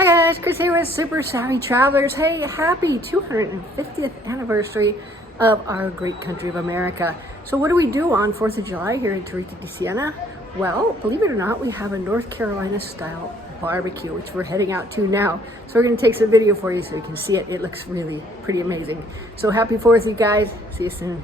Hi guys, Chris here with Super Savvy Travelers. Hey, happy 250th anniversary of our great country of America. So what do we do on 4th of July here in Torrita di Siena? Well, believe it or not, we have a North Carolina style barbecue, which we're heading out to now. So we're gonna take some video for you so you can see it. It looks really pretty amazing. So happy 4th, you guys. See you soon.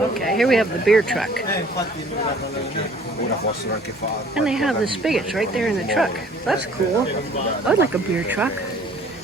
Okay, here we have the beer truck. And they have the spigots right there in the truck. That's cool. I would like a beer truck.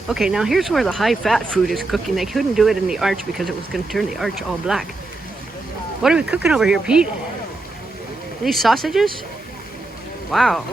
Okay, now here's where the high-fat food is cooking. They couldn't do it in the arch because it was going to turn the arch all black. What are we cooking over here, Pete? These sausages? Wow.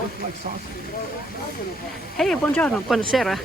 Hey, buongiorno, buonasera.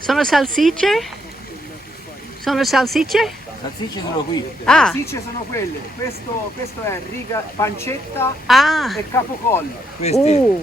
Sono salsicce? Sono salsicce? Salsicce sono qui. Ah. Salsicce sono quelle. Questo è riga, pancetta e capocollo.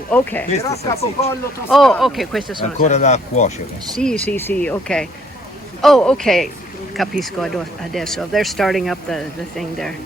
Ok. Però capocollo toscano. Oh, ok, queste sono. Ancora da cuocere. Sì, ok. Oh, ok. Capisco adesso. They're starting up the thing there.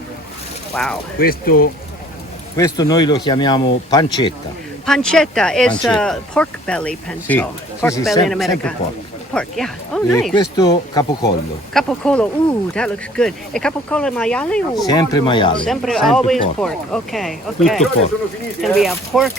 Wow. Questo noi lo chiamiamo pancetta. Pancetta is pork belly, penso. Sì, pork belly in sempre America. Pork, yeah. Oh, E nice. questo capocollo. Capocollo. Ooh, that looks good. E capocollo maiale? Sempre maiale. Sempre always pork. Okay. Tutto pork. It's gonna be a pork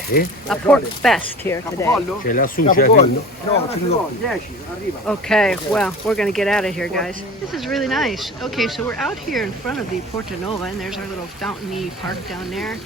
fest here today. C'è la sucia. No, 10, arriva. Okay, well, we're gonna get out of here, guys. This is really nice. Okay, so we're out here in front of the Porta Nova, and there's our little fountainy park down there,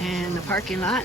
and the parking lot.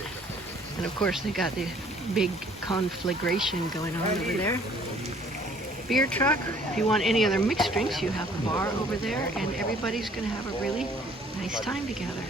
And of course, they got the big conflagration going on over there. Beer truck. If you want any other mixed drinks, you have a bar over there, and everybody's gonna have a really nice time together.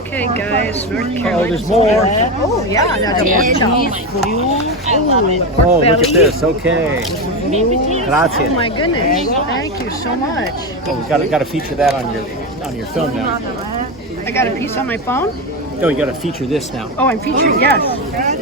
Okay, guys, North Carolina. Oh, there's more. Oh, yeah, that's a pork chop. I love it. Oh, look at this. Okay. Oh Grazie. my goodness! Thank you so much. Oh, we got to feature that on your film now. I got a piece on my phone. Oh, you got to feature this now. Oh, I'm featuring, yes.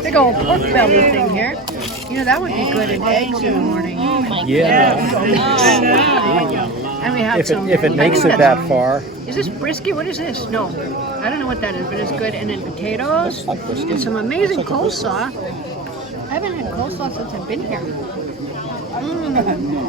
Big old pork belly thing here. You know, that would be good in eggs in the morning. Yeah. And we have If it makes it that far. Is this brisket? What is this? No, I don't know what that is, but it's good. And then potatoes and some amazing coleslaw. I haven't had coleslaw since I've been here.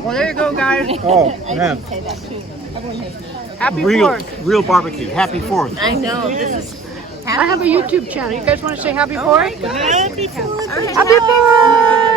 Well, there you go, guys. Oh, man. Happy 4th. Real barbecue. Happy 4th. I know. This is I have a YouTube channel. You guys want to say happy 4th? Happy 4th. Happy 4th!